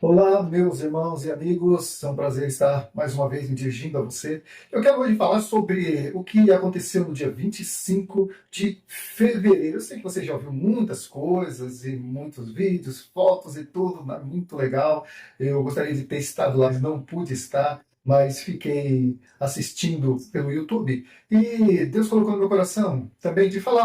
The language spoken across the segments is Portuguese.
Olá, meus irmãos e amigos, é um prazer estar mais uma vez me dirigindo a você. Eu quero hoje falar sobre o que aconteceu no dia 25 de fevereiro. Eu sei que você já ouviu muitas coisas e muitos vídeos, fotos e tudo, muito legal. Eu gostaria de ter estado lá, mas não pude estar, mas fiquei assistindo pelo YouTube. E Deus colocou no meu coração também de falar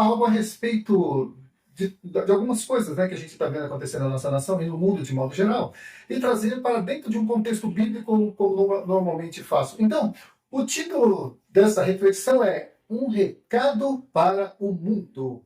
algo a respeito de algumas coisas, né, que a gente está vendo acontecer na nossa nação e no mundo de modo geral, e trazer para dentro de um contexto bíblico como normalmente faço. Então, o título dessa reflexão é Um Recado para o Mundo.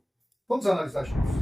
Vamos analisar juntos.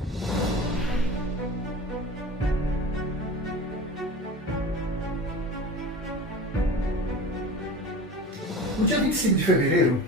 No dia 25 de fevereiro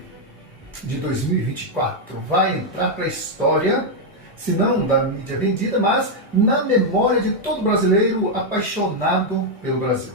de 2024 vai entrar para a história, se não da mídia vendida, mas na memória de todo brasileiro apaixonado pelo Brasil.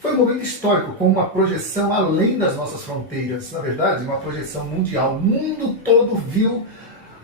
Foi um momento histórico, com uma projeção além das nossas fronteiras, na verdade, uma projeção mundial. O mundo todo viu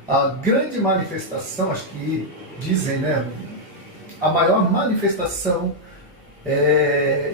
a grande manifestação, acho que dizem, né, a maior manifestação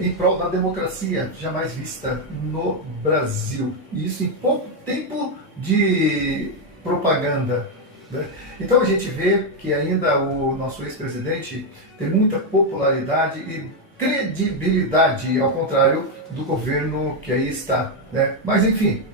em prol da democracia jamais vista no Brasil. E isso em pouco tempo de propaganda. Né? Então a gente vê que ainda o nosso ex-presidente tem muita popularidade e credibilidade, ao contrário do governo que aí está. Né? Mas enfim,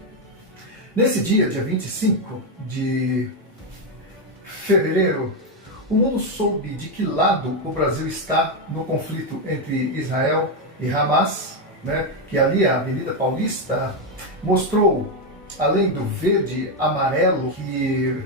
nesse dia 25 de fevereiro, o mundo soube de que lado o Brasil está no conflito entre Israel e Hamas, né? Que ali a Avenida Paulista mostrou, além do verde amarelo, que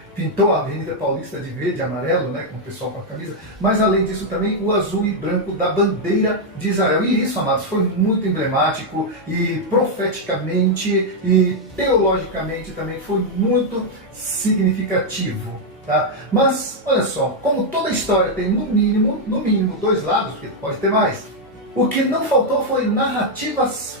pintou a Avenida Paulista de verde e amarelo, né, com o pessoal com a camisa, mas além disso também o azul e branco da bandeira de Israel. E isso, amados, foi muito emblemático e profeticamente e teologicamente também foi muito significativo. Tá? Mas, olha só, como toda história tem no mínimo dois lados, porque pode ter mais, o que não faltou foi narrativas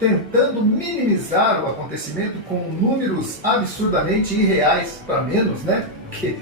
tentando minimizar o acontecimento com números absurdamente irreais para menos, né? Porque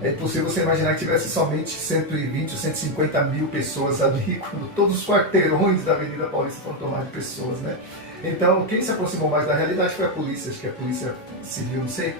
é impossível você imaginar que tivesse somente 120 ou 150 mil pessoas ali, quando todos os quarteirões da Avenida Paulista foram tomados de pessoas, né? Então, quem se aproximou mais da realidade foi a polícia, acho que a polícia civil, não sei,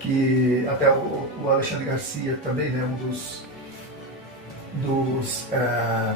que até o Alexandre Garcia também, né, um dos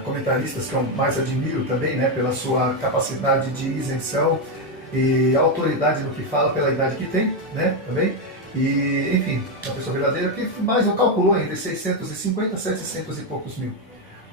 comentaristas que eu mais admiro também, né, pela sua capacidade de isenção e autoridade no que fala, pela idade que tem, né, também. E, enfim, uma pessoa verdadeira que mais não calculou entre 650 a 700 e poucos mil,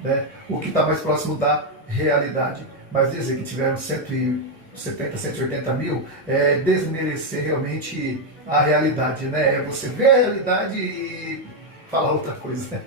né, o que está mais próximo da realidade. Mas dizer que tiveram 170, 180 mil é desmerecer realmente a realidade, né? É você ver a realidade e falar outra coisa.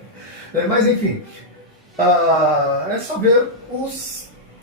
Mas enfim, é só ver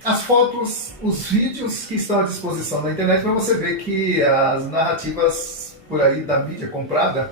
as fotos, os vídeos que estão à disposição na internet para você ver que as narrativas por aí da mídia comprada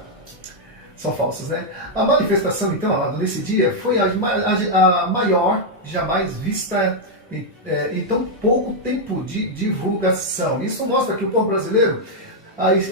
são falsas, né? A manifestação, então, nesse dia foi a maior jamais vista em tão pouco tempo de divulgação. Isso mostra que o povo brasileiro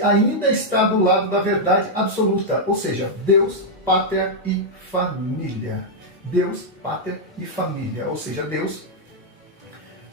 ainda está do lado da verdade absoluta, ou seja, Deus, pátria e família. Deus, pátria e família, ou seja, Deus,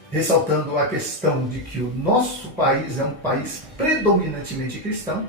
ressaltando a questão de que o nosso país é um país predominantemente cristão,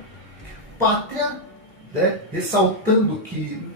pátria, né, ressaltando que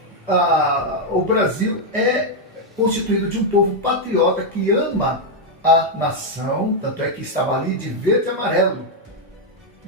o Brasil é constituído de um povo patriota que ama a nação, tanto é que estava ali de verde e amarelo,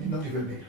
e não de vermelho.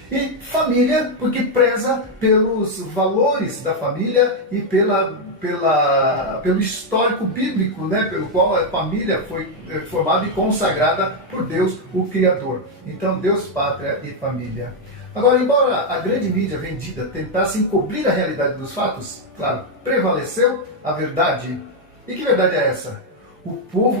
E família, porque preza pelos valores da família e pelo histórico bíblico, né, pelo qual a família foi formada e consagrada por Deus, o Criador. Então, Deus, pátria e família. Agora, embora a grande mídia vendida tentasse encobrir a realidade dos fatos, claro, prevaleceu a verdade. E que verdade é essa? O povo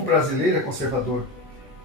brasileiro é conservador.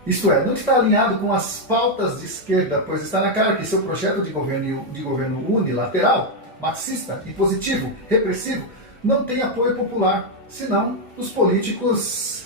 Isto é, não está alinhado com as pautas de esquerda, pois está na cara que seu projeto de governo unilateral, marxista, impositivo, repressivo, não tem apoio popular, senão dos políticos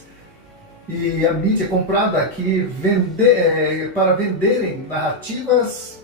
e a mídia comprada aqui para venderem narrativas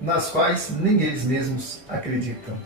nas quais nem eles mesmos acreditam.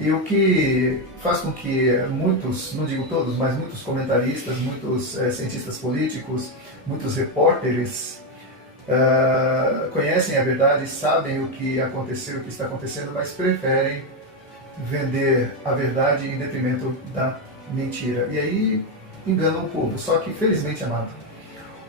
E o que faz com que muitos, não digo todos, mas muitos comentaristas, muitos cientistas políticos, muitos repórteres conhecem a verdade, sabem o que aconteceu, o que está acontecendo, mas preferem vender a verdade em detrimento da mentira. E aí enganam o povo. Só que, felizmente, amado,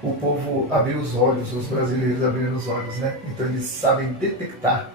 o povo abriu os olhos, os brasileiros abriram os olhos, né? Então eles sabem detectar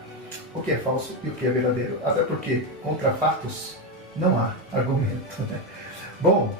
o que é falso e o que é verdadeiro. Até porque contra fatos não há argumento, né? Bom,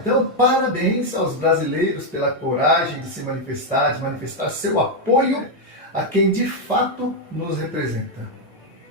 então parabéns aos brasileiros pela coragem de se manifestar, de manifestar seu apoio a quem de fato nos representa.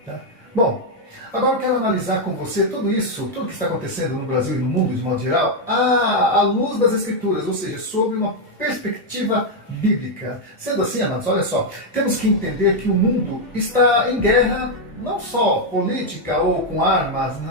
Tá? Bom, agora eu quero analisar com você tudo isso, tudo que está acontecendo no Brasil e no mundo de modo geral, à luz das Escrituras, ou seja, sob uma perspectiva bíblica. Sendo assim, amados, olha só, temos que entender que o mundo está em guerra, não só política ou com armas,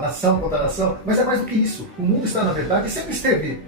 nação contra nação, mas é mais do que isso. O mundo está, na verdade, sempre esteve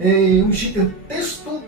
em um gigantesco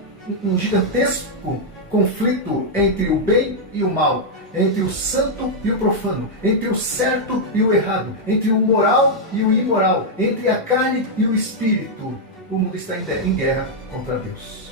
conflito entre o bem e o mal, entre o santo e o profano, entre o certo e o errado, entre o moral e o imoral, entre a carne e o espírito. O mundo está em guerra contra Deus.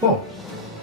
Bom,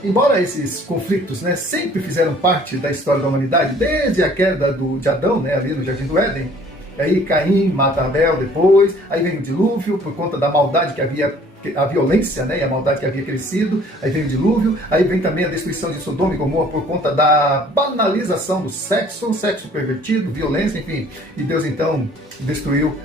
embora esses conflitos, né, sempre fizeram parte da história da humanidade, desde a queda de Adão, né, ali no Jardim do Éden, aí Caim mata Abel depois, aí vem o dilúvio por conta da maldade que havia, a violência, né, e a maldade que havia crescido, aí vem o dilúvio, aí vem também a destruição de Sodoma e Gomorra por conta da banalização do sexo pervertido, violência, enfim, e Deus então destruiu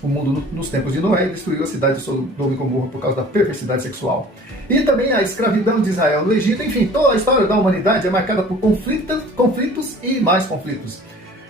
o mundo nos tempos de Noé e destruiu a cidade de Sodoma e Gomorra por causa da perversidade sexual. E também a escravidão de Israel no Egito, enfim, toda a história da humanidade é marcada por conflitos e mais conflitos.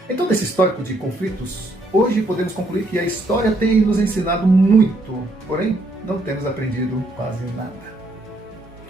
Em todo esse histórico de conflitos, hoje podemos concluir que a história tem nos ensinado muito, porém não temos aprendido quase nada.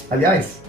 Aliás,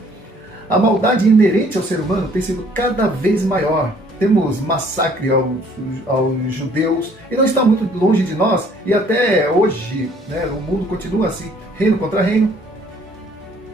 a maldade inerente ao ser humano tem sido cada vez maior. Temos massacre aos judeus, e não está muito longe de nós, e até hoje, né, o mundo continua assim, reino contra reino,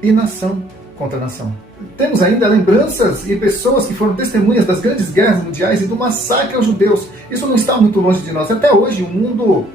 e nação contra nação. Temos ainda lembranças e pessoas que foram testemunhas das grandes guerras mundiais e do massacre aos judeus. Isso não está muito longe de nós. Até hoje o mundo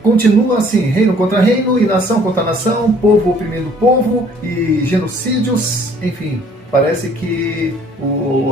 continua assim, reino contra reino e nação contra nação, povo oprimindo povo e genocídios. Enfim, parece que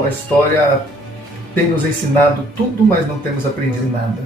a história tem nos ensinado tudo, mas não temos aprendido nada.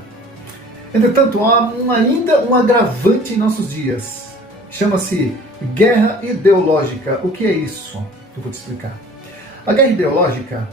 Entretanto, há ainda um agravante em nossos dias. Chama-se guerra ideológica. O que é isso? Eu vou te explicar. A guerra ideológica,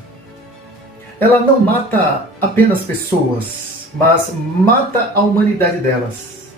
ela não mata apenas pessoas, mas mata a humanidade delas.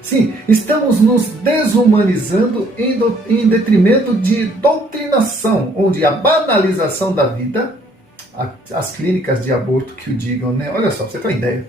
Sim, estamos nos desumanizando em detrimento de doutrinação, onde a banalização da vida, as clínicas de aborto que o digam, né? Olha só, pra você ter uma ideia.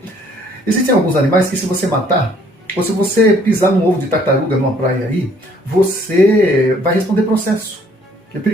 Existem alguns animais que se você matar, ou se você pisar num ovo de tartaruga numa praia aí, você vai responder processo.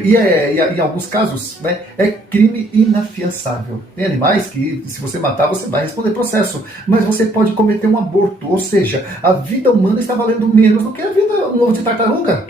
E em alguns casos, né, é crime inafiançável. Tem animais que, se você matar, você vai responder processo. Mas você pode cometer um aborto. Ou seja, a vida humana está valendo menos do que a vida um ovo de tartaruga.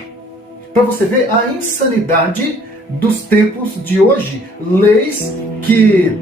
Para você ver a insanidade dos tempos de hoje. Leis que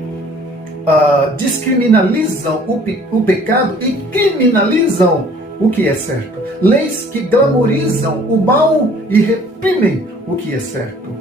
descriminalizam o pecado e criminalizam o que é certo. Leis que glamorizam o mal e reprimem o que é certo.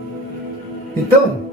Então,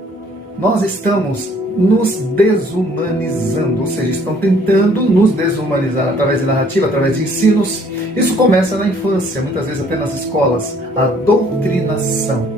nós estamos nos desumanizando, ou seja, estão tentando nos desumanizar através de narrativa, através de ensinos. Isso começa na infância, muitas vezes até nas escolas, a doutrinação.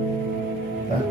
Tá?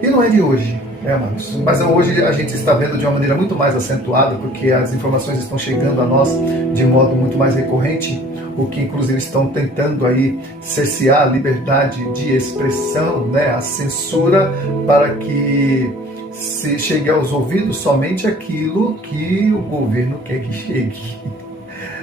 E não é de hoje, né, amados? Mas hoje a gente está vendo de uma maneira muito mais acentuada, porque as informações estão chegando a nós de modo muito mais recorrente, o que inclusive estão tentando aí cercear a liberdade de expressão, né, a censura, para que se chegue aos ouvidos somente aquilo que o governo quer que chegue.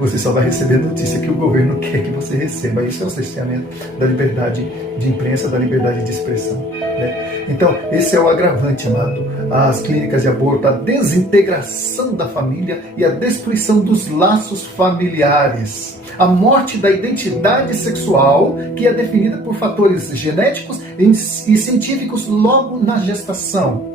Você só vai receber notícia que o governo quer que você receba. Isso é o cerceamento da liberdade de imprensa, da liberdade de expressão, né? Então, esse é o agravante, amado. As clínicas de aborto, a desintegração da família e a destruição dos laços familiares. A morte da identidade sexual, que é definida por fatores genéticos e científicos logo na gestação.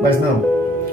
Mas não,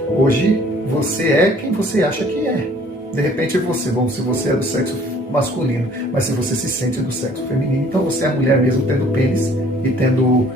Hoje você é quem você acha que é. De repente você, bom, se você é do sexo masculino, mas se você se sente do sexo feminino, então você é mulher mesmo tendo pênis e tendo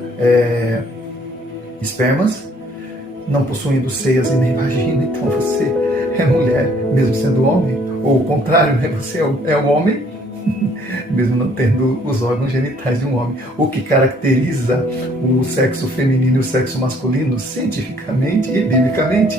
espermas, não possuindo seias e nem vagina, então você é mulher mesmo sendo homem, ou o contrário, né? Você é o homem mesmo não tendo os órgãos genitais de um homem. O que caracteriza o sexo feminino e o sexo masculino, cientificamente e biblicamente,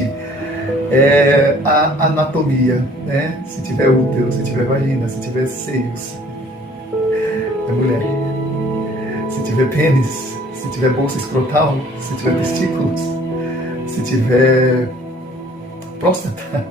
é a anatomia, né? Se tiver útero, se tiver vagina, se tiver seios, é mulher. Se tiver pênis, se tiver bolsa escrotal, se tiver testículos, se tiver próstata,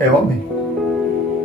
é homem.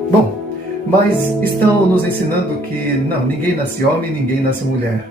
Bom, mas estão nos ensinando que não, ninguém nasce homem, ninguém nasce mulher.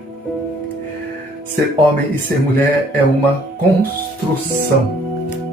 Ser homem e ser mulher é uma construção.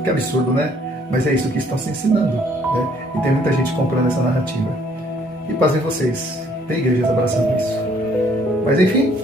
Que absurdo, né? Mas é isso que estão se ensinando, né? E tem muita gente comprando essa narrativa. E pasmem vocês, tem igrejas abraçando isso. Mas enfim,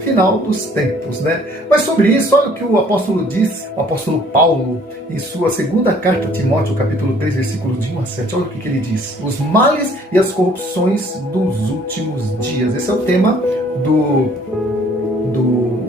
final dos tempos, né? Mas sobre isso, olha o que o apóstolo diz, o apóstolo Paulo, em sua segunda carta a Timóteo, capítulo 3, versículos de 1 a 7. Olha o que ele diz: os males e as corrupções dos últimos dias. Esse é o tema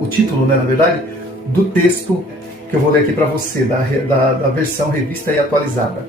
o título, né, na verdade, do texto que eu vou ler aqui para você, da versão revista e atualizada.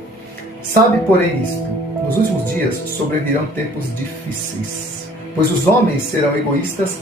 Sabe, porém, isto: nos últimos dias sobrevirão tempos difíceis, pois os homens serão egoístas,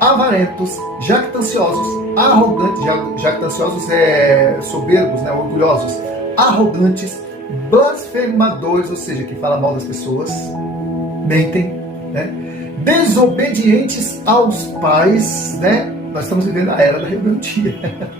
avarentos, jactanciosos, arrogantes, jactanciosos soberbos, né, orgulhosos, arrogantes, blasfemadores, ou seja, que falam mal das pessoas, mentem, né, desobedientes aos pais, né? Nós estamos vivendo a era da rebeldia,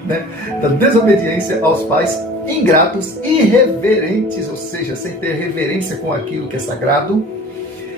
né? Da desobediência aos pais, ingratos, irreverentes, ou seja, sem ter reverência com aquilo que é sagrado,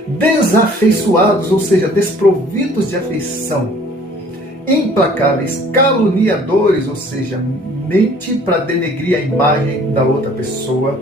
desafeiçoados, ou seja, desprovidos de afeição, implacáveis, caluniadores, ou seja, mente para denegrir a imagem da outra pessoa,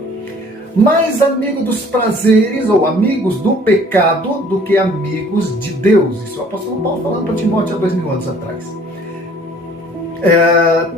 mais amigos dos prazeres ou amigos do pecado do que amigos de Deus. Isso é o apóstolo Paulo falando para Timóteo há 2000 anos atrás.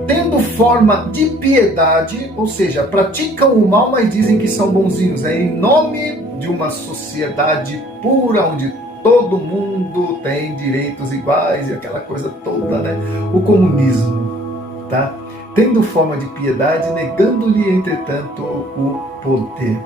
Tendo forma de piedade, ou seja, praticam o mal, mas dizem que são bonzinhos, em nome de uma sociedade pura, onde todo mundo tem direitos iguais e aquela coisa toda, né? O comunismo, tá? Tendo forma de piedade, negando-lhe, entretanto, o poder.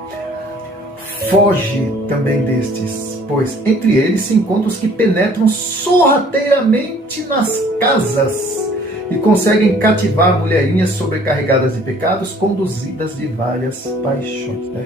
Foge também destes, pois entre eles se encontram os que penetram sorrateiramente nas casas e conseguem cativar mulherinhas sobrecarregadas de pecados, conduzidas de várias paixões, né?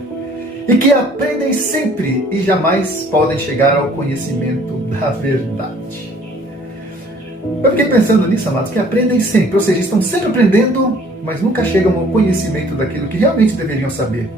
E que aprendem sempre e jamais podem chegar ao conhecimento da verdade. Eu fiquei pensando nisso, amados, que aprendem sempre, ou seja, estão sempre aprendendo, mas nunca chegam ao conhecimento daquilo que realmente deveriam saber,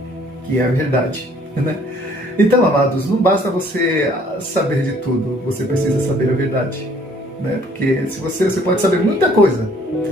que é a verdade, né? Então, amados, não basta você saber de tudo, você precisa saber a verdade, né? Porque se você pode saber muita coisa,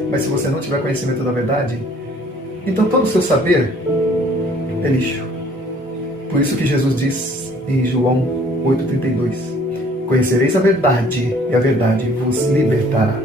mas se você não tiver conhecimento da verdade, então todo o seu saber é lixo. Por isso que Jesus diz em João 8,32: conhecereis a verdade, e a verdade vos libertará.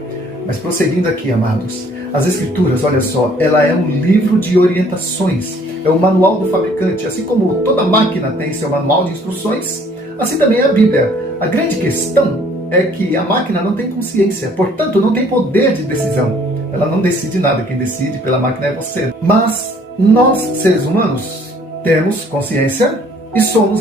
Mas prosseguindo aqui, amados, as Escrituras, olha só, ela é um livro de orientações, é o manual do fabricante. Assim como toda máquina tem seu manual de instruções, assim também é a Bíblia. A grande questão é que a máquina não tem consciência, portanto não tem poder de decisão. Ela não decide nada, quem decide pela máquina é você. Mas nós, seres humanos, temos consciência e somos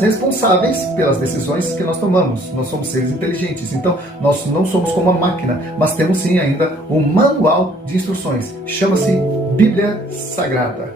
responsáveis pelas decisões que nós tomamos. Nós somos seres inteligentes, então nós não somos como uma máquina, mas temos sim ainda um manual de instruções. Chama-se Bíblia Sagrada.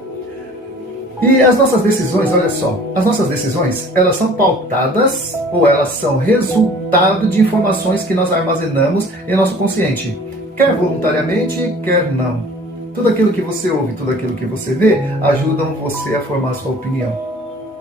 E as nossas decisões, olha só, as nossas decisões, elas são pautadas ou elas são resultado de informações que nós armazenamos em nosso consciente, quer voluntariamente, quer não. Tudo aquilo que você ouve, tudo aquilo que você vê, ajudam você a formar a sua opinião,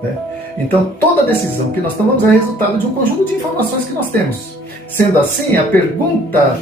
né? Então, toda decisão que nós tomamos é resultado de um conjunto de informações que nós temos. Sendo assim, a pergunta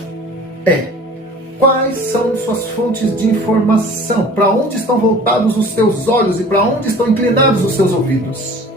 é: quais são suas fontes de informação? Para onde estão voltados os seus olhos e para onde estão inclinados os seus ouvidos?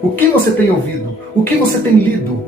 O que você tem ouvido? O que você tem lido?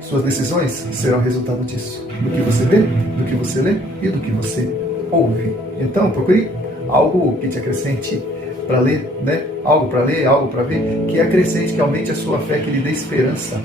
Suas decisões serão resultado disso. Do que você vê, do que você lê e do que você ouve. Então, procure algo que te acrescente para ler, né? Algo para ler, algo para ver, que acrescente, que aumente a sua fé, que lhe dê esperança.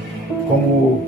Como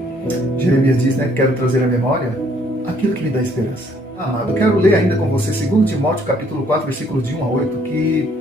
Jeremias diz, né? Quero trazer à memória aquilo que me dá esperança. Amado, eu quero ler ainda com você 2 Timóteo capítulo 4, versículos de 1 a 8, que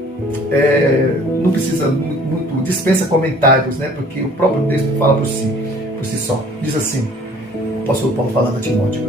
não precisa muito, dispensa comentários, né? Porque o próprio texto fala por si só. Diz assim, o apóstolo Paulo falando a Timóteo: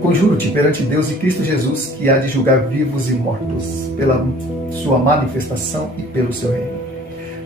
conjuro-te perante Deus e Cristo Jesus, que há de julgar vivos e mortos, pela sua manifestação e pelo seu reino.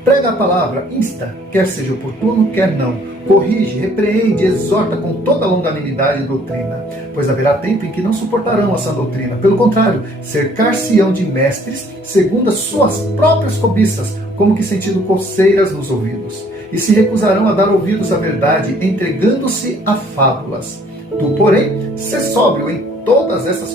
Prega a palavra, insta, quer seja oportuno, quer não. Corrige, repreende, exorta com toda longanimidade e doutrina, pois haverá tempo em que não suportarão a sã doutrina. Pelo contrário, cercar-se-ão de mestres, segundo as suas próprias cobiças, como que sentindo coceiras nos ouvidos. E se recusarão a dar ouvidos à verdade, entregando-se a fábulas. Tu, porém, sê sóbrio em todas essas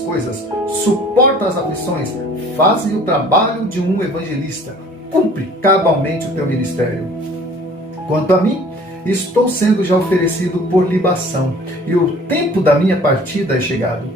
coisas, suporta as aflições, faze o trabalho de um evangelista, cumpre cabalmente o teu ministério. Quanto a mim, estou sendo já oferecido por libação, e o tempo da minha partida é chegado.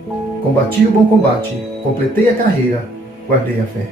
Combati o bom combate, completei a carreira, guardei a fé.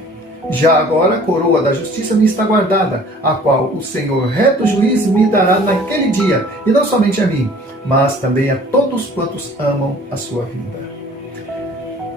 Já agora a coroa da justiça me está guardada, a qual o Senhor reto juiz me dará naquele dia, e não somente a mim, mas também a todos quantos amam a sua vida.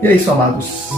E é isso, amados.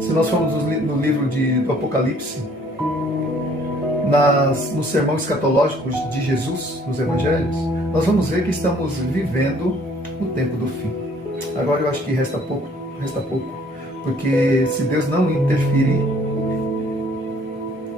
Se nós formos no livro do Apocalipse, nos sermões escatológicos de Jesus, nos evangelhos, nós vamos ver que estamos vivendo o tempo do fim. Agora eu acho que resta pouco, porque se Deus não interferir,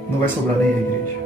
não vai sobrar nem a igreja.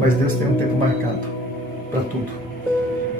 Mas Deus tem um tempo marcado para tudo.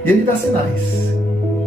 E Ele dá sinais.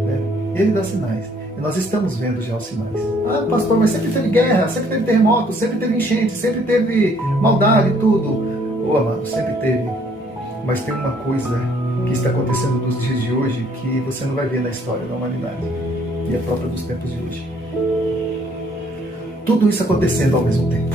Né? Ele dá sinais. E nós estamos vendo já os sinais. Ah, pastor, mas sempre teve guerra, sempre teve terremoto, sempre teve enchente, sempre teve maldade e tudo. Ô, amado, sempre teve. Mas tem uma coisa que está acontecendo nos dias de hoje que você não vai ver na história da humanidade. E é própria dos tempos de hoje. Tudo isso acontecendo ao mesmo tempo.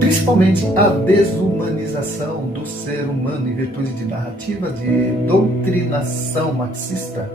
Principalmente a desumanização do ser humano em virtude de narrativa de doutrinação marxista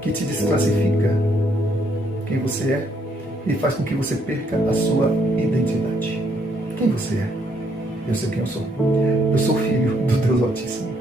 que te desclassifica quem você é e faz com que você perca a sua identidade. Quem você é? Eu sei quem eu sou. Eu sou filho do Deus Altíssimo.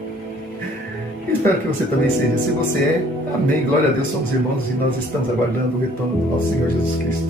Eu espero que você também seja. Se você é, amém, glória a Deus, somos irmãos e nós estamos aguardando o retorno do nosso Senhor Jesus Cristo.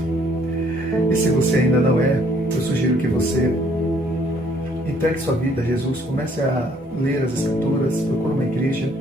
E se você ainda não é, eu sugiro que você entregue sua vida a Jesus, comece a ler as Escrituras, procure uma igreja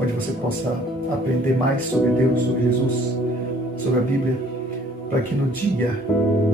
onde você possa aprender mais sobre Deus, sobre Jesus, sobre a Bíblia, para que no dia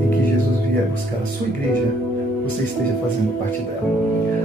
em que Jesus vier buscar a sua igreja, você esteja fazendo parte dela.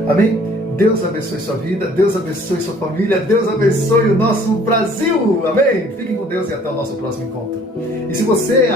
Amém? Deus abençoe sua vida, Deus abençoe sua família, Deus abençoe o nosso Brasil. Amém? Fiquem com Deus e até o nosso próximo encontro. E se você,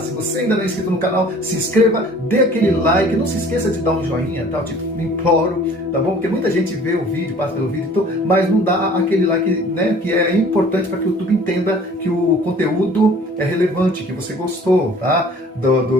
se você ainda não é inscrito no canal, se inscreva, dê aquele like, não se esqueça de dar um joinha, tá? Eu te imploro, tá bom? Porque muita gente vê o vídeo, passa pelo vídeo, mas não dá aquele like, né? Que é importante para que o YouTube entenda que o conteúdo é relevante, que você gostou, tá?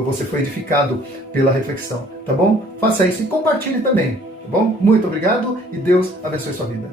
Você foi edificado pela reflexão, tá bom? Faça isso e compartilhe também. Bom, muito obrigado e Deus abençoe sua vida.